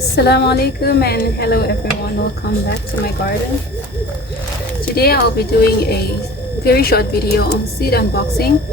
Assalamu alaikum and hello everyone, welcome back to my garden. Today I'll be doing a very short video on seed unboxing.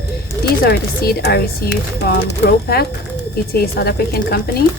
These are the seed I received from Gropak. It's a South African company.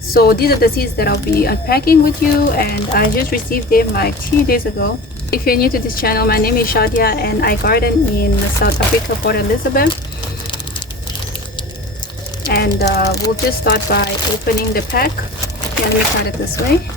So these are the seeds that I'll be unpacking with you, and I just received them like 2 days ago. If you're new to this channel, my name is Shadia and I garden in South Africa, Port Elizabeth. And we'll just start by opening the pack. Yeah, let me cut it this way.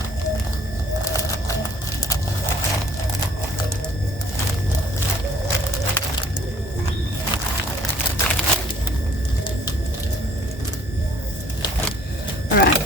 Alright,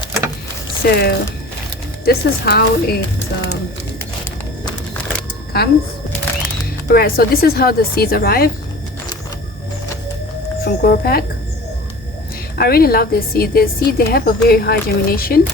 so this is how it comes. Alright, so this is how the seeds arrive from Gropak. I really love this seed. They have a very high germination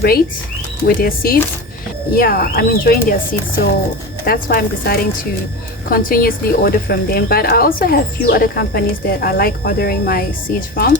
rate with their seeds. Yeah, I'm enjoying their seeds, so that's why I'm deciding to continuously order from them. But I also have a few other companies that I like ordering my seeds from,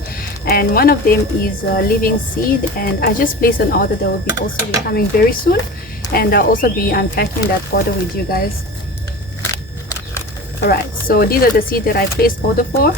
and one of them is Living Seed, and I just placed an order that will be also be coming very soon, and I'll also be unpacking that order with you guys. Alright, so these are the seeds that I placed order for.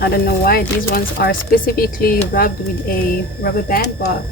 I don't know why these ones are specifically rubbed with a rubber band, but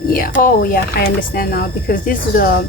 yeah. Oh yeah, I understand now, because this is a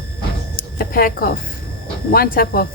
pack of one type of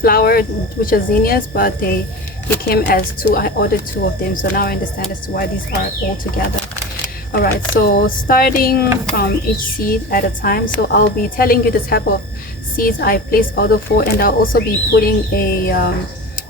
flower, which are zinnias, but they came as two. I ordered two of them, so now I understand as to why these are all together. Alright, so starting from each seed at a time, so I'll be telling you the type of seeds I placed order for, and I'll also be putting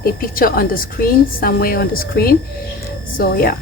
a picture on the screen, somewhere on the screen. So yeah,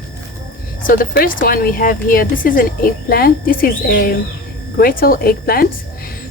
so the first one we have here, this is an eggplant. This is a Gretel eggplant.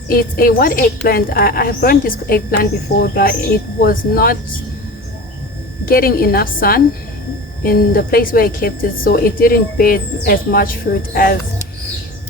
It's a white eggplant. I have burned this eggplant before, but it was not getting enough sun in the place where I kept it, so it didn't bear as much fruit as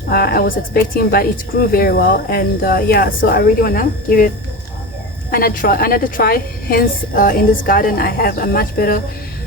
I was expecting, but it grew very well. And yeah, so I really want to give it another try. Hence in this garden I have a much better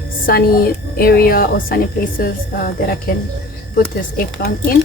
sunny area or sunny places that I can put this eggplant in.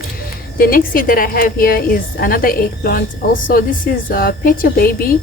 The next seed that I have here is another eggplant. Also, this is Pet Your Baby.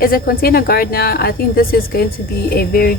As a container gardener, I think this is going to be a very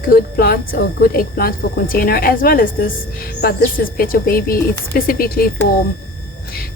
good plant or good eggplant for container, as well as this. But this is Pet Your Baby. It's specifically for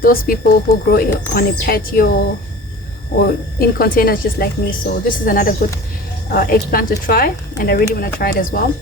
those people who grow it on a patio or in containers just like me. So this is another good eggplant to try, and I really want to try it as well.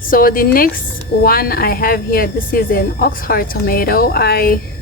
So the next one I have here, this is an oxheart tomato. I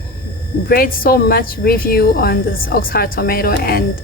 read so much review on this oxheart tomato, and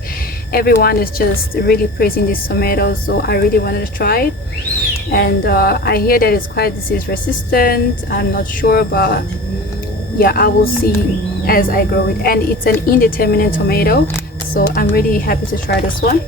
everyone is just really praising this tomato, so I really wanted to try it. And I hear that it's quite disease resistant. I'm not sure, but yeah, I will see as I grow it. And it's an indeterminate tomato, so I'm really happy to try this one.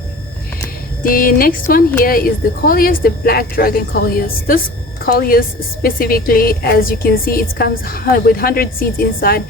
The next one here is the Colues, the black dragon Colues. This Colues specifically, as you can see, it comes with 100 seeds inside.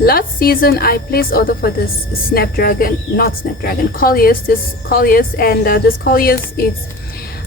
Last season I placed order for this Colues, this Colues, and this Colues,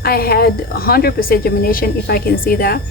I had 100% germination, if I can say that.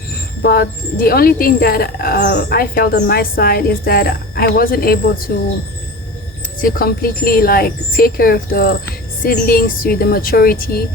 But the only thing that I felt on my side is that I wasn't able to completely like take care of the seedlings to the maturity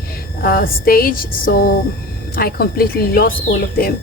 stage, so I completely lost all of them.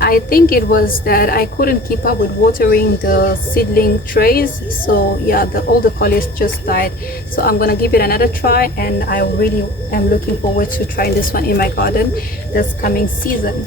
I think it was that I couldn't keep up with watering the seedling trays, so yeah, all the Colues just died. So I'm gonna give it another try, and I really am looking forward to trying this one in my garden this coming season.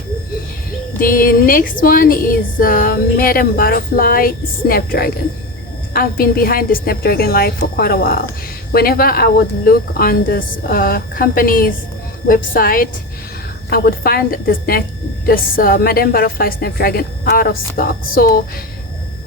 The next one is Madam Butterfly Snapdragon. I've been behind the Snapdragon life for quite a while. Whenever I would look on this company's website, I would find this Madam Butterfly Snapdragon out of stock. So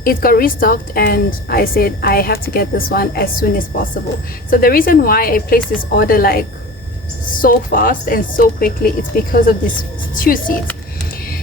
it got restocked, and I said I have to get this one as soon as possible. So the reason why I placed this order like so fast and so quickly, it's because of these two seeds.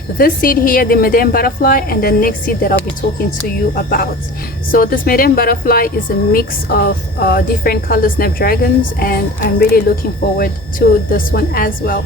This seed here, the Madam Butterfly, and the next seed that I'll be talking to you about. So this Madam Butterfly is a mix of different color Snapdragons, and I'm really looking forward to this one as well.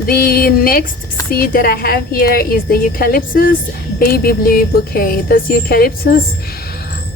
The next seed that I have here is the Eucalyptus baby blue bouquet. This Eucalyptus,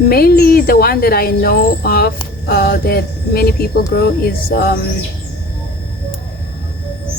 mainly the one that I know of that many people grow is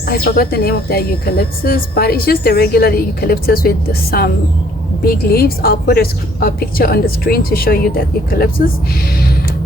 I forgot the name of that eucalyptus, but it's just the regular eucalyptus with some big leaves. I'll put a picture on the screen to show you that eucalyptus.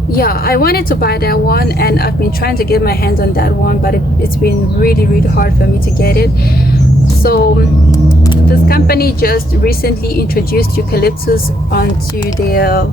Yeah, I wanted to buy that one, and I've been trying to get my hands on that one, but it's been really hard for me to get it. So this company just recently introduced eucalyptus onto their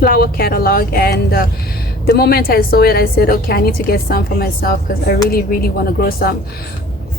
flower catalog, and the moment I saw it, I said, okay, I need to get some for myself, because I really want to grow some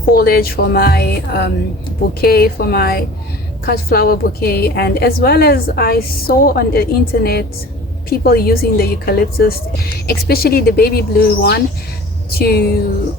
foliage for my bouquet, for my cut flower bouquet. And as well as I saw on the internet people using the eucalyptus, especially the baby blue one, to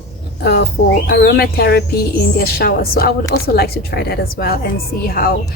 for aromatherapy in their shower. So I would also like to try that as well and see how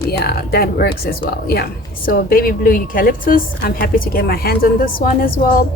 that works as well. Yeah, so baby blue eucalyptus, I'm happy to get my hands on this one as well.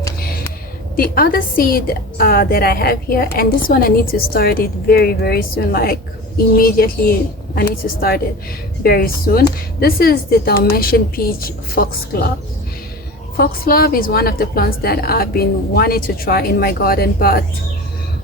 The other seed that I have here, and this one I need to start it very soon, like immediately. I need to start it very soon. This is the Dalmatian peach foxglove. Foxglove is one of the plants that I've been wanting to try in my garden, but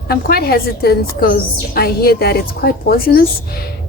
I'm quite hesitant because I hear that it's quite poisonous.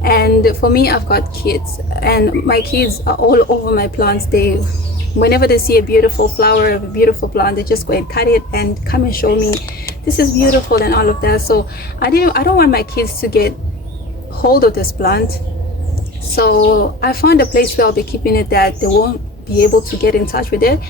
And for me, I've got kids, and my kids are all over my plants. Whenever they see a beautiful flower of a beautiful plant, they just go and cut it and come and show me this is beautiful and all of that. So I don't want my kids to get hold of this plant. So I found a place where I'll be keeping it that they won't be able to get in touch with it,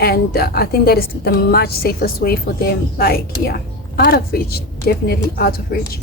and I think that is the much safest way for them. Like, yeah, out of reach, definitely out of reach.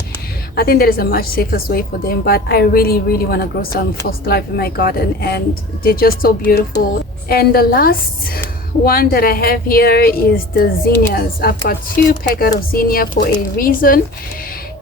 I think that is a much safest way for them. But I really want to grow some foxglove in my garden, and they're just so beautiful. And the last one that I have here is the zinnias. I've got 2 packets of zinnia for a reason.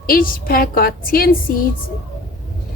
Each pack got 10 seeds,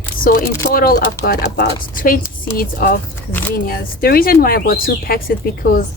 so in total I've got about 20 seeds of zinnias. The reason why I bought 2 packs is because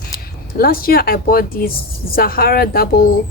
last year I bought these Zahara double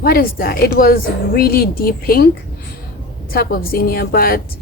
what is that? It was really deep pink type of zinnia, but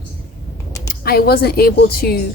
I wasn't able to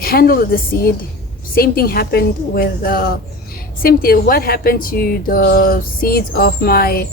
handle the seed. Same thing happened with what happened to the seeds of my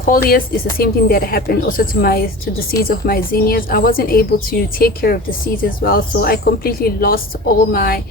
Colues is the same thing that happened also to the seeds of my zinnias. I wasn't able to take care of the seeds as well, so I completely lost all my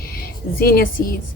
zinnia seeds.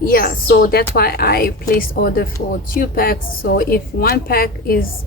Yeah, so that's why I placed order for 2 packs. So if 1 pack is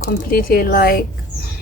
completely like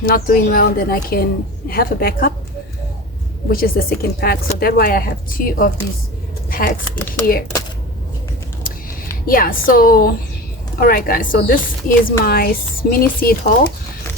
not doing well, then I can have a backup, which is the 2nd pack. So that's why I have 2 of these packs here. Yeah, so alright guys, so this is my mini seed haul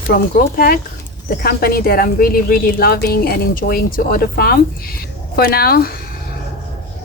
from Gropak, the company that I'm really loving and enjoying to order from. For now,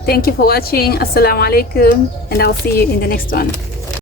thank you for watching. Assalamu alaikum, and I'll see you in the next one.